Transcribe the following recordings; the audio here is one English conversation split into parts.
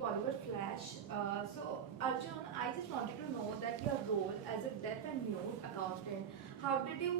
Bollywood flash. So Arjun, I just wanted to know that your role as a deaf and mute accountant, how did you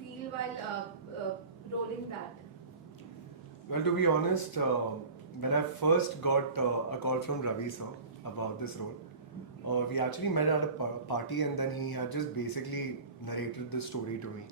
feel while rolling that? Well, to be honest, when I first got a call from Ravi sir about this role, we actually met at a party, and then he had just basically narrated the story to me.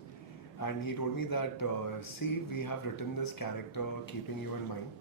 And he told me that, see, we have written this character keeping you in mind.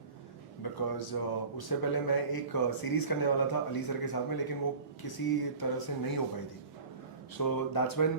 Because उससे पहले मैं एक series करने वाला था Ali sir के साथ में, लेकिन वो किसी तरह से नहीं हो पाई थी. So that's when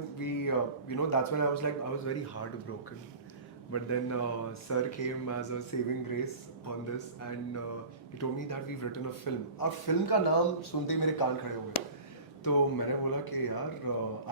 that's when I was like, I was very heartbroken. But then Sir came as a saving grace on this, and he told me that we've written a film. अब film का नाम सुनते ही मेरे कान खड़े हो गए. तो मैंने बोला कि यार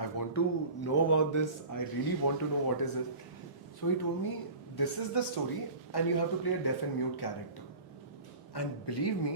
I want to know about this. I really want to know what is it. So he told me, this is the story, and you have to play a deaf and mute character. And believe me,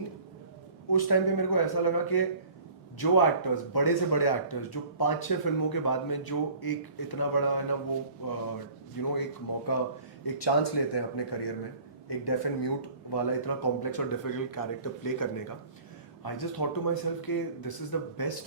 उस time पे मेरे को ऐसा लगा कि जो actors, बड़े से बड़े एक्टर्स, जो 5-6 फिल्मों के बाद में जो एक इतना बड़ा है ना वो एक मौका, एक चांस लेते हैं अपने करियर में, एक डेफ एंड म्यूट वाला इतना कॉम्प्लेक्स और डिफिकल्ट कैरेक्टर प्ले करने का, I just thought to myself कि this is the best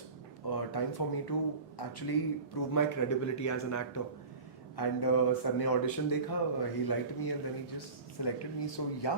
time for me to actually prove my credibility as an actor. And sir ने audition देखा, he liked me and then he just selected me. So yeah,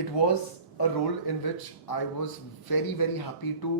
it was a role in which I was very, very happy to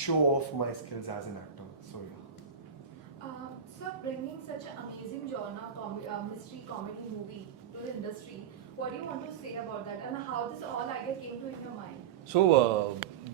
show off my skills as an actor. So yeah. So bringing such an amazing genre, mystery comedy movie to the industry, what do you want to say about that, and how this all idea came to in your mind? So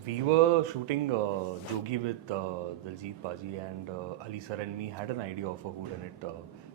we were shooting Jogi with Diljit Paji, and Ali sir and me had an idea of a whodunit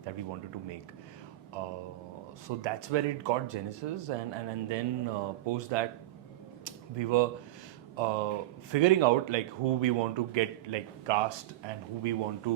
that we wanted to make. So that's where it got genesis, and then post that we were figuring out like who we want to get like cast and who we want to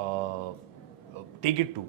uh, take it to.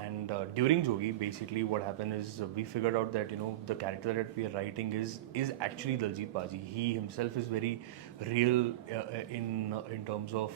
And during Jogi, basically what happened is we figured out that the character that we are writing is actually Daljit Paji. He himself is very real in terms of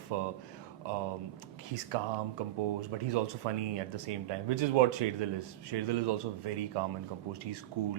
he's calm, composed, but he's also funny at the same time, which is what Sherdill is. Sherdill is also very calm and composed. He's cool.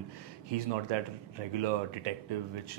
He's not that regular detective which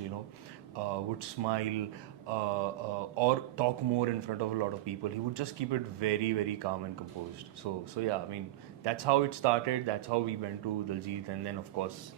would smile or talk more in front of a lot of people. He would just keep it very, very calm and composed. So yeah, I mean, that's how it started. That's how we went to Daljit, and then of course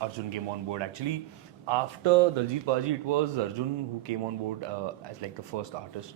Arjun came on board. Actually, after Daljit Paji, it was Arjun who came on board as like the first artist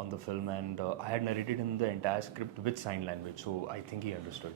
on the film, and I had narrated him the entire script with sign language, so I think he understood.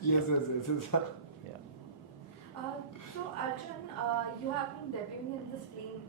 Yes. Yeah. So Arjun, you have been debuting in this film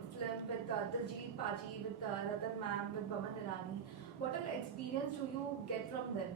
with Diljit Paji, with Ratan Ma'am, with Baman Irani. What are the experience do you get from them?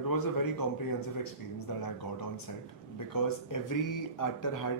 It was a very comprehensive experience that I got on set, because every actor had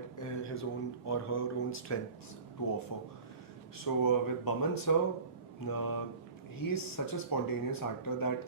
his own or her own strengths to offer. So with Baman sir, he is such a spontaneous actor that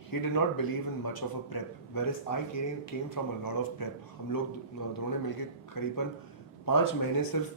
he did not believe in much of a prep, whereas I came from a lot of prep. हम लोग दोनों ने मिलके करीबन 5 महीने सिर्फ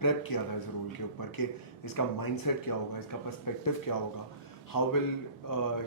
prep किया था इस रोल के ऊपर कि इसका माइंडसेट क्या होगा, इसका पर्सपेक्टिव क्या होगा, how will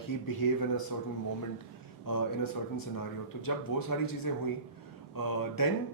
he behave in a certain moment, in a certain scenario. तो जब वो सारी चीज़ें हुई, then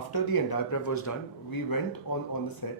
after the entire prep was done, we went on the set,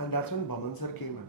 and that's when Boman sir came in.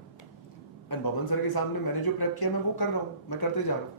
And Boman sir के सामने मैंने जो प्रेप किया मैं वो कर रहा हूँ, मैं करते जा रहा हूँ.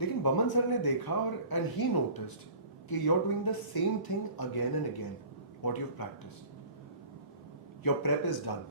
लेकिन बमन सर ने देखा और एंड ही नोटिस्ड कि you are doing the same thing again and again what you practised. Your prep is done,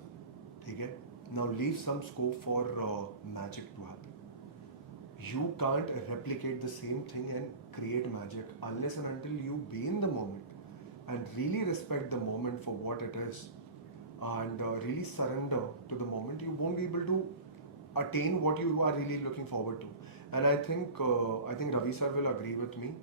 ठीक है, now leave some scope for magic to happen. You can't replicate the same thing and create magic unless and until you be in the moment and really respect the moment for what it is, and really surrender to the moment. You won't be able to attain what you are really looking forward to. And I think Ravi sir will agree with me.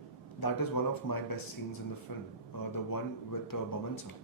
That is one of my best scenes in the film, the one with Baman sir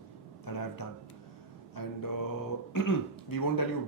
that I have done. And we won't tell you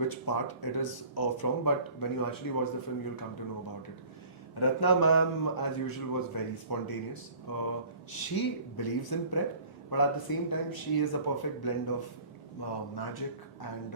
which part it is from, but when you actually watch the film, you'll come to know about it. Ratna ma'am, as usual, was very spontaneous. She believes in prep, but at the same time, she is a perfect blend of magic and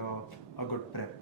a good prep.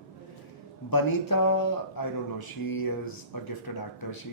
Banita, I don't know, she is a gifted actor. She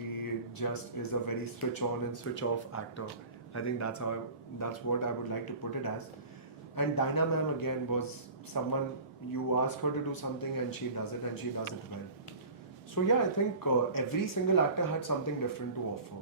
just is a very switch on and switch off actor. I think that's what I would like to put it as. And Dinah ma'am again was someone you ask her to do something and she does it and she does it well. So yeah, I think every single actor had something different to offer.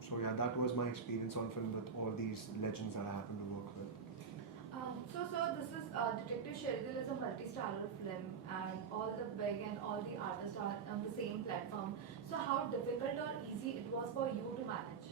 So yeah, that was my experience on film with all these legends that I happened to work with. So this is Detective Sherdill is a multi-starrer film, and all the big and all the artists are on the same platform. So how difficult or easy it was for you to manage?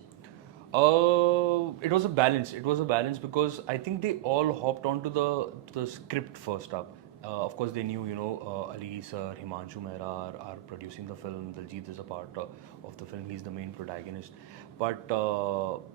It was a balance. It was a balance because I think they all hopped onto the script first up. Of course, they knew, Ali sir, Himanshu Mehra are producing the film. Diljit is a part of the film. He's the main protagonist. But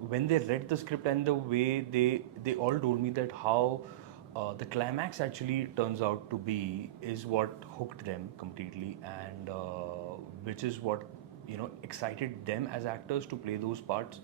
when they read the script and the way they all told me that how the climax actually turns out to be is what hooked them completely, and which is what excited them as actors to play those parts.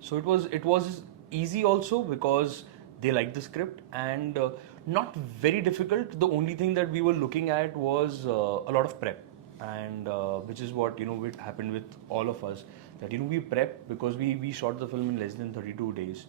So it was easy also because they liked the script, and not very difficult. The only thing that we were looking at was a lot of prep, and which is what what happened with all of us, that we prep because we shot the film in less than 32 days,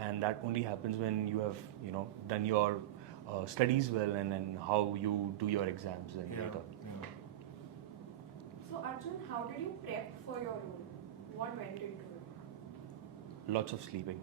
and that only happens when you have done your studies well, and then how you do your exams and later. Yeah. So Arjun, how did you prep for your role? What went into it? Lots of sleeping.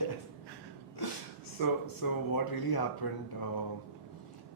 Yes. So what really happened?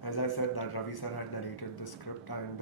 As I said, that Ravi sir had narrated the script, and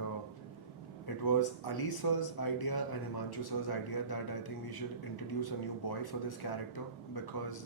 it was Ali sir's idea and Himanshu sir's idea that I think we should introduce a new boy for this character, because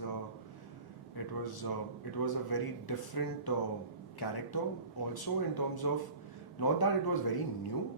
it was a very different character. Also in terms of, not that it was very new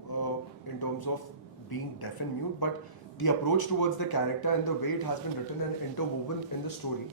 in terms of being deaf and mute, but the approach towards the character and the way it has been written and interwoven in the story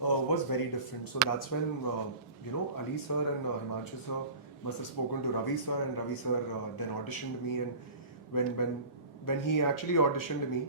was very different. So that's when Ali sir and Himanshu sir must have spoken to Ravi sir, and Ravi sir then auditioned me. And when he actually auditioned me,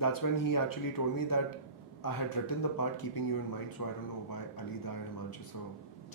that's when he actually told me that I had written the part keeping you in mind. So I don't know why Ali da and Himanshu sir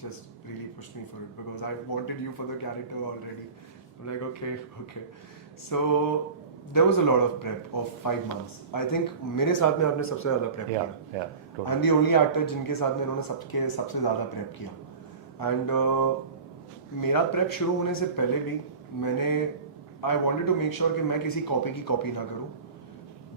just really pushed me for it, because I wanted you for the character already. I'm like, okay. So there was a lot of prep of 5 months. I think मेरे साथ में आपने सबसे ज़्यादा prep किया. Yeah, totally. I'm the only actor जिनके साथ में इन्होंने सबसे ज़्यादा prep किया. And मेरा prep शुरू होने से पहले भी I wanted to make sure कि मैं किसी कॉपी की कॉपी ना करूँ.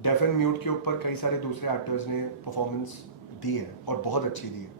डेफ एंड म्यूट के ऊपर कई सारे दूसरे एक्टर्स ने परफॉर्मेंस दी है और बहुत अच्छी दी है.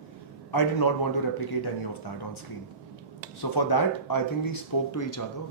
I did not want to replicate any of that on screen. So for that, I think we spoke to each other.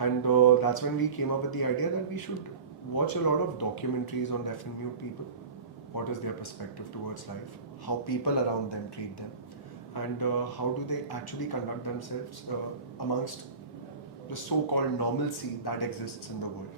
And that's when we came up with the idea that we should watch a lot of documentaries on deaf and mute people. What is their perspective towards life? How people around them treat them? And how do they actually conduct themselves amongst the so-called normalcy that exists in the world?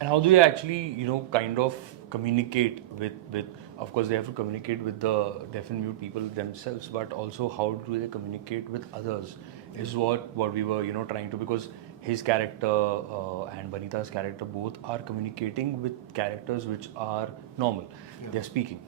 And how do they actually, kind of communicate with, of course, they have to communicate with the deaf and mute people themselves, but also how do they communicate with others is what we were, trying to, because his character and Banita's character both are communicating with characters which are normal. Yeah. They're speaking.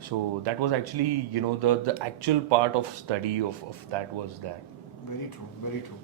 So that was actually, the actual part of study of that was that. Very true, very true.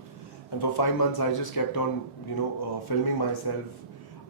And for 5 months, I just kept on, filming myself.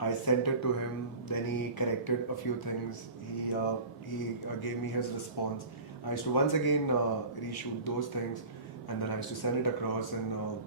I sent it to him. Then he corrected a few things. He gave me his response. I used to once again reshoot those things, and then I used to send it across. And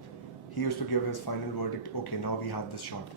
he used to give his final verdict. Okay, now we have this shot.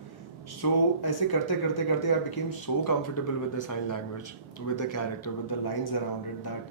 So, ऐसे करते, I became so comfortable with the sign language, with the character, with the lines around it, that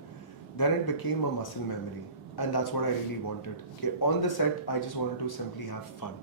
then it became a muscle memory. And that's what I really wanted. Okay, on the set, I just wanted to simply have fun.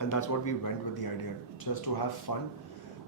And that's what we went with the idea, just to have fun,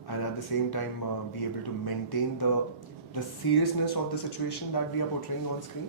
and at the same time be able to maintain the seriousness of the situation that we are portraying on screen,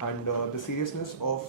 and the seriousness of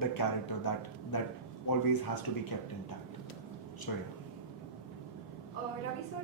the character that always has to be kept intact. So yeah. Ravi sir,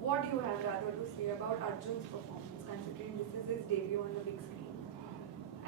what do you have rather to say about Arjun's performance, considering this is his debut on the big screen?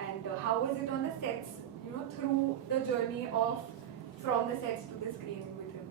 And how was it on the sets, through the journey from the sets to the screen with him?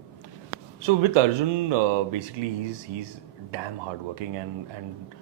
So with Arjun, basically he's damn hardworking, and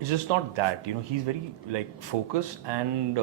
it's just not that, he's very focused, and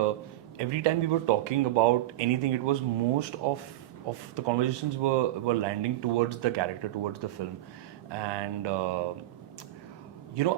every time we were talking about anything, it was most of the conversations were landing towards the character, towards the film, and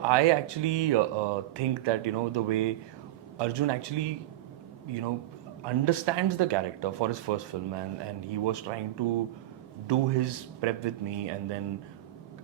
I actually think that, the way Arjun actually, understands the character for his first film, and he was trying to do his prep with me, and then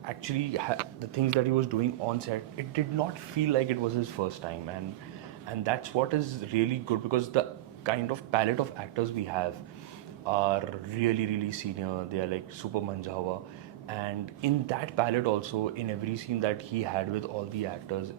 actually the things that he was doing on set, it did not feel like it was his first time, and that's what is really good, because the kind of palette of actors we have are really really senior. They are like super manjhawa, and in that palette also, in every scene that he had with all the actors,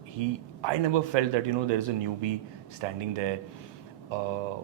I never felt that there is a newbie standing there uh,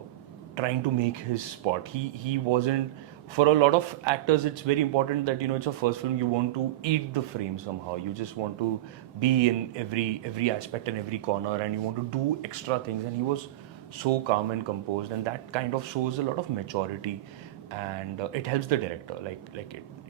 trying to make his spot. He wasn't. For a lot of actors, it's very important that it's your first film. You want to eat the frame somehow. You just want to be in every aspect and every corner, and you want to do extra things. And he was so calm and composed, and that kind of shows a lot of maturity, and it helps the director.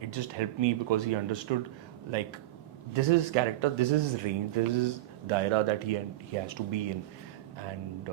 It just helped me, because he understood, like, this is his character, this is his range, this is daira that he has to be in, and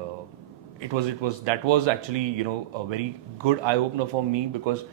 it was that was actually a very good eye opener for me, because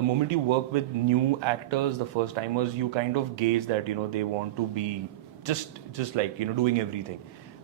the moment you work with new actors, the first timers, you kind of gauge that they want to be just like doing everything,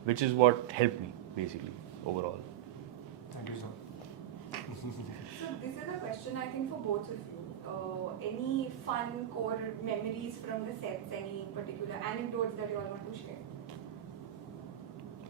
which is what helped me basically overall. Thank you, sir. So this is a question I think for both of you. Any fun core memories from the sets? Any particular anecdotes that you all want to share?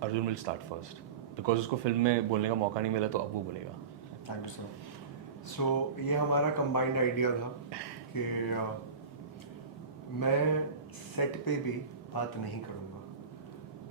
Arjun will start first, because उसको film में बोलने का मौका नहीं मिला, तो अब वो बोलेगा. Thank you sir. सो ये हमारा कंबाइंड आइडिया था कि मैं सेट पे भी बात नहीं करूँगा.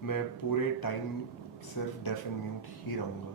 मैं पूरे टाइम सिर्फ डेफ एंड म्यूट ही रहूँगा,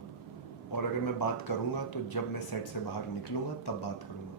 और अगर मैं बात करूँगा तो जब मैं सेट से बाहर निकलूँगा तब बात करूँगा.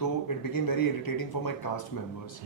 तो it became very irritating for my cast members,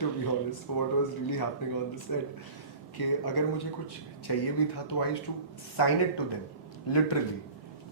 to be honest. What was really happening on the set, कि अगर मुझे कुछ चाहिए भी था तो I used to sign it to them literally,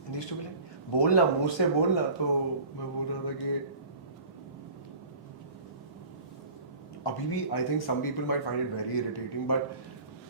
and used to be like, बोलना, मुंह से बोलना. तो मैं बोल रहा था कि अभी भी I think some people might find it very irritating, but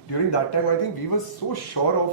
during that time I think we were so sure of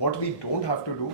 what we don't have to do,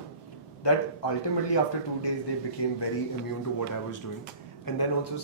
that ultimately after 2 days they became very immune to what I was doing, and then also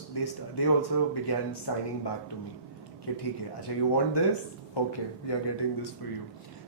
they also began signing back to me कि ठीक है, अच्छा you want this, okay we are getting this for you.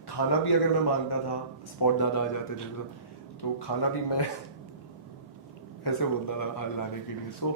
खाना भी अगर मैं मांगता था, स्पॉट ज़्यादा आ जाते थे तो खाना भी मैं ऐसे बोलता था आज लाने के लिए. सो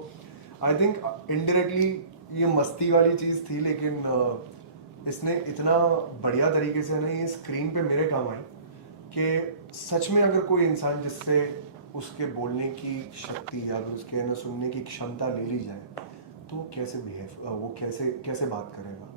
आई थिंक इनडायरेक्टली ये मस्ती वाली चीज़ थी, लेकिन इसने इतना बढ़िया तरीके से ना ये स्क्रीन पे मेरे काम आई कि सच में अगर कोई इंसान जिससे उसके बोलने की शक्ति या फिर उसके ना सुनने की क्षमता ले ली जाए, तो वो कैसे वो कैसे बात करेगा.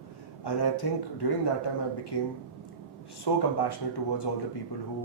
And I think during that time I became so compassionate towards all the people who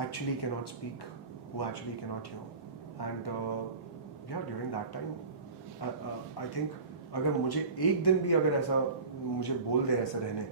actually cannot speak, who actually cannot hear. And yeah, during that time I think अगर मुझे एक दिन भी अगर ऐसा मुझे बोल दे ऐसा रहने,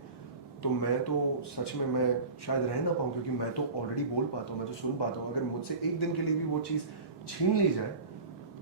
तो मैं तो सच में मैं शायद रह ना पाऊँ, क्योंकि मैं तो ऑलरेडी बोल पाता हूँ, मैं तो सुन पाता हूँ. अगर मुझसे एक दिन के लिए भी वो चीज़ छीन ली जाए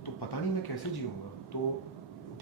तो पता नहीं मैं कैसे जीऊँगा. तो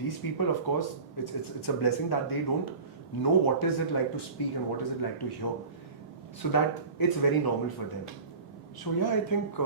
these people, of course, it's a blessing that they don't know what is it like to speak and what is it like to hear, so that it's very normal for them. So yeah, I think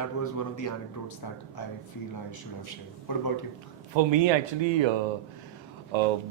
that was one of the anecdotes that I feel I should have shared. What about you? For me actually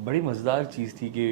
बड़ी मज़ेदार चीज़ थी कि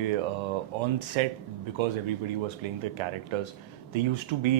on set, because everybody was playing the characters, they used to be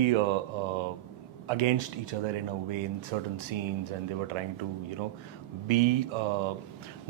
against each other in a way in certain scenes, and they were trying to be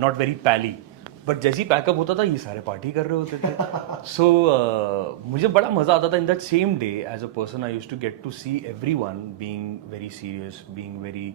not very pally, but जैसे ही pack up होता था ये सारे party कर रहे होते थे. सो मुझे बड़ा मज़ा आता था. In that same day as a person I used to get to see everyone being very serious, being very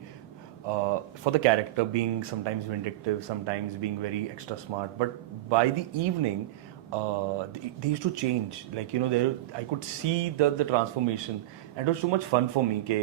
for the character, being sometimes vindictive, sometimes being very extra smart, but by the evening they used to change, like I could see the transformation, and it was too much fun for me ke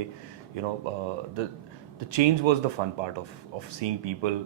the change was the fun part of seeing people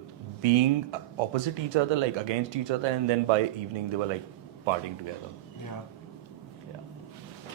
being opposite each other, like against each other, and then by evening they were like partying together. Yeah. Yeah.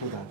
Okay.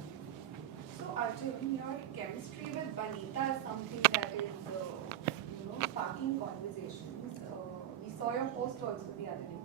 So Arjun, your chemistry with Banita is something that is sparking conversations. We saw your post also the other day.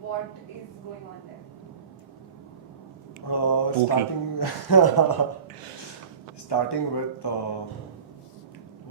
What is going on there? Starting with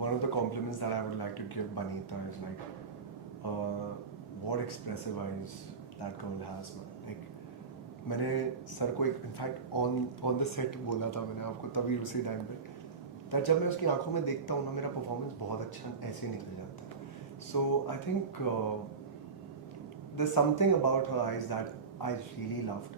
one of the compliments that I would like to give Banita is like, what expressive eyes that girl has, man. Like, मैंने sir को एक in fact on the set बोला था मैंने आपको तभी उसी time पे, दैट जब मैं उसकी आंखों में देखता हूँ ना, मेरा परफॉर्मेंस बहुत अच्छा ऐसे निकल जाता है. So I think there's something about her eyes that I really loved.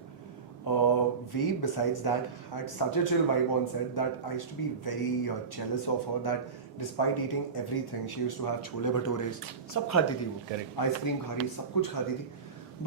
We, besides that, had such a chill vibe on set that I used to be very jealous of her. That despite eating everything, she used to have chole bhatures. सब खाती थी वो. Correct. Ice cream खा रही, सब कुछ खाती थी.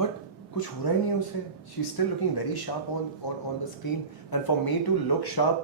But कुछ हो रहा ही नहीं है उससे. She's still looking very sharp on the screen. And for me to look sharp,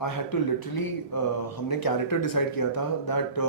I had to literally हमने character decide किया था that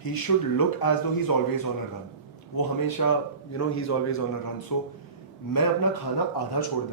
he should look as though he's always on a run. वो हमेशा he's always on a run. So मैं अपना खाना आधा छोड़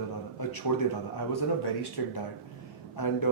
देता था. I was in a very strict diet, and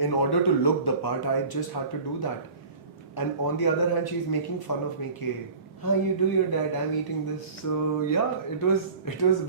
in order to look the part, I just had to do that. And on the other hand, she's making fun of me. Ke, how you do your diet? I'm eating this. So yeah, it was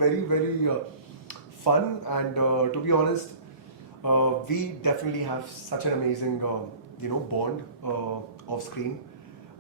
very very fun. And to be honest, we definitely have such an amazing bond off screen.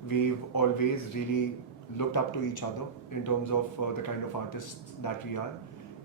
We've always really looked up to each other in terms of the kind of artists that we are.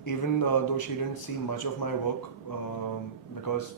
Even though she didn't see much of my work because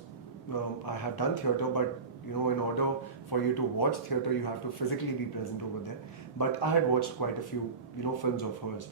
I have done theatre, but in order for you to watch theatre, you have to physically be present over there. But I had watched quite a few films of hers.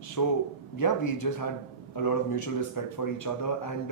So yeah, we just had a lot of mutual respect for each other, and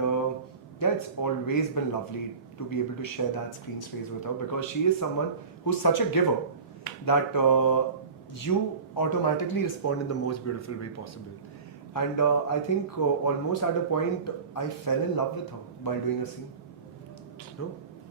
yeah, it's always been lovely to be able to share that screen space with her, because she is someone who's such a giver that you automatically respond in the most beautiful way possible. And I think almost at a point I fell in love with her while doing a scene.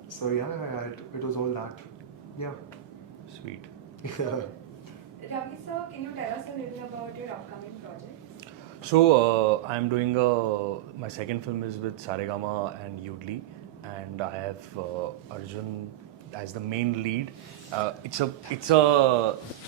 So yeah, it was all that. Yeah. Sweet. Ravi sir, can you tell us a little about your upcoming projects? So I'm doing my second film is with Saregama and Yudli, and I have Arjun as the main lead. It's a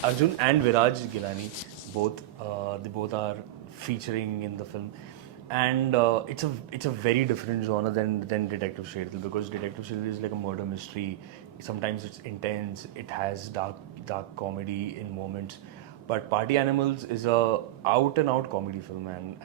Arjun and Viraj Gilani, both they both are featuring in the film, and it's a very different genre than Detective Sherdill, because Detective Sherdill is like a murder mystery. Sometimes it's intense. It has dark comedy in moments, but Party Animals is a out and out comedy film, and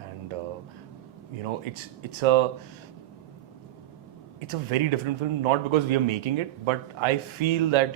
it's a very different film, not because we are making it, but I feel that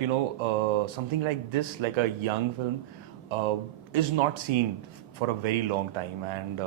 something like this, like a young film, is not seen for a very long time, and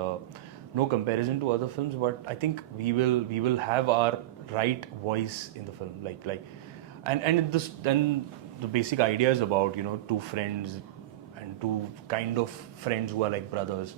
no comparison to other films, but I think we will have our right voice in the film, and the basic idea is about two friends and two kind of friends who are like brothers,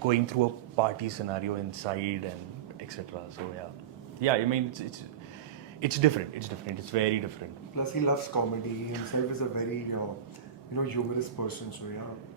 going through a party scenario inside and etc. So yeah, I mean it's different. It's very different. Plus, he loves comedy. He himself is a very humorous person. So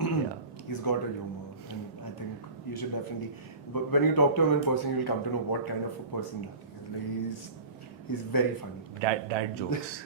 Yeah. He's got a humor, and I think you should definitely. But when you talk to him in person, you'll come to know what kind of a person that he is. Like, he's very funny. Dad jokes.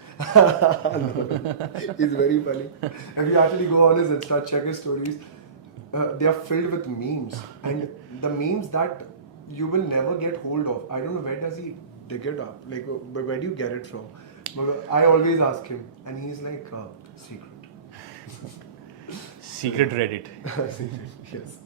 He's very funny. If you actually go on his Insta, check his stories, they are filled with memes, and the memes that you will never get hold of. I don't know, where does he dig it up? Like, where do you get it from? But I always ask him, and he's like, secret. Secret Reddit. Yes.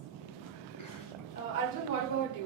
Arjun, what about you?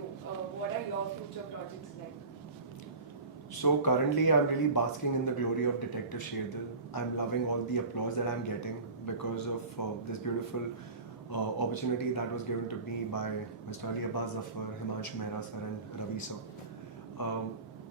What are your future projects like? So currently I'm really basking in the glory of Detective Sherdill. I'm loving all the applause that I'm getting because of this beautiful opportunity that was given to me by Mr. Ali Abbas Zafar, Himanshu Mehra sir and Ravi sir.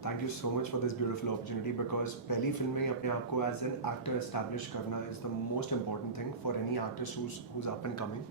Thank you so much for this beautiful opportunity, because पहली film में अपने आप को as an actor establish करना is the most important thing for any artist who's up and coming.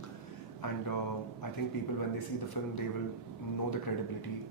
And I think people, when they see the film, they will know the credibility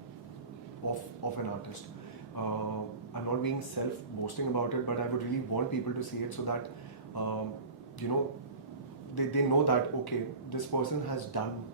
of an artist. I'm not being self-boasting about it, but I would really want people to see it so that they know that okay, this person has done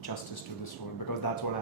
justice to this role, because that's what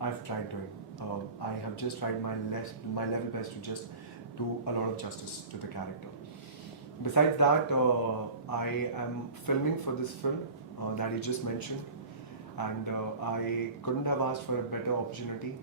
I've tried doing. I have just tried my level best to just do a lot of justice to the character. Besides that, I am filming for this film that you just mentioned, and I couldn't have asked for a better opportunity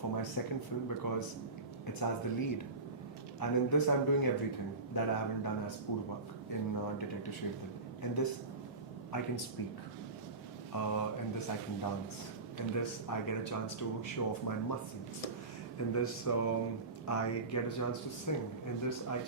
for my second film, because it's as the lead, and in this I'm doing everything that I haven't done as Purvak in Detective Sherdill. In this, I can speak. In this, I can dance. In this, I get a chance to show off my muscles. In this, I get a chance to sing. In this, I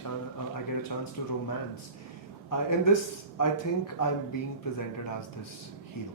get a chance to romance. In this, I think I'm being presented as this hero.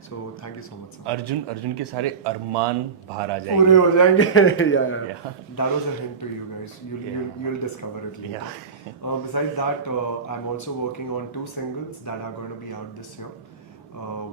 So thank you so much, sir. Arjun के सारे अरमान बाहर आ पूरे जाएंगे. हो जाएंगे. Yeah. Yeah. That was a hint to you guys. You'll discover it later. Yeah. Besides that, I'm also working on 2 singles that are going to be out this year.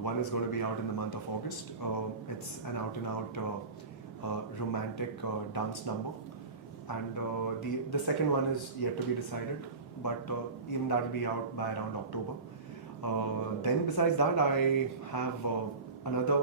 One is going to be out in the month of August. It's an out-and-out romantic dance number, and the second one is yet to be decided. But even that will be out by around October. Then besides that, I have another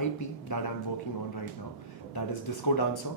IP that I'm working on right now. That is Disco Dancer,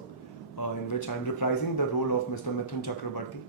in which I'm reprising the role of Mr. Mithun Chakrabarti,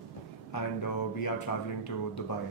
and we are traveling to Dubai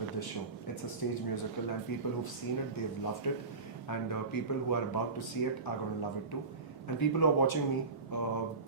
with this show. It's a stage musical, and people who've seen it, they've loved it, and people who are about to see it are going to love it too. And people who are watching me,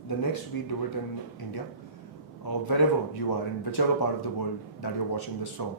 the next we do it in India, wherever you are, in whichever part of the world that you're watching this from,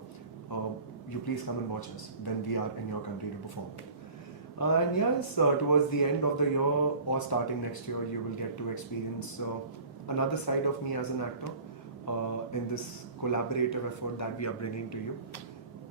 you please come and watch us when we are in your country to perform. And yes, towards the end of the year or starting next year, you will get to experience another side of me as an actor in this collaborative effort that we are bringing to you.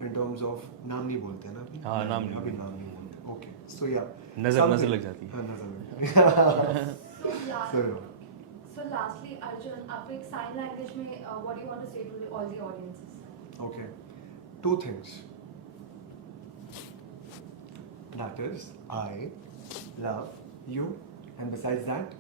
In terms of नाम नहीं बोलते हैं ना अभी? हाँ, नाम नहीं अभी बोलते. नाम नहीं बोलते. Okay, so yeah. नजर लग जाती है. हाँ, नजर लग जाती है. So lastly, Arjun, आपको एक sign language में what do you want to say to all the audiences? Okay, 2 things. That is, I love you, and besides that,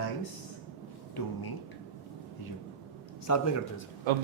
nice to meet you. साथ में करते हैं सर. अब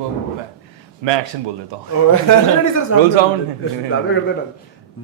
मैं एक्शन बोल देता हूँ. नहीं सर, Roll sound. साथ में करते हैं ना.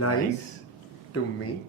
Nice to meet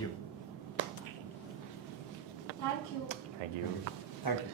you. Thank you. Thank you. Thank you.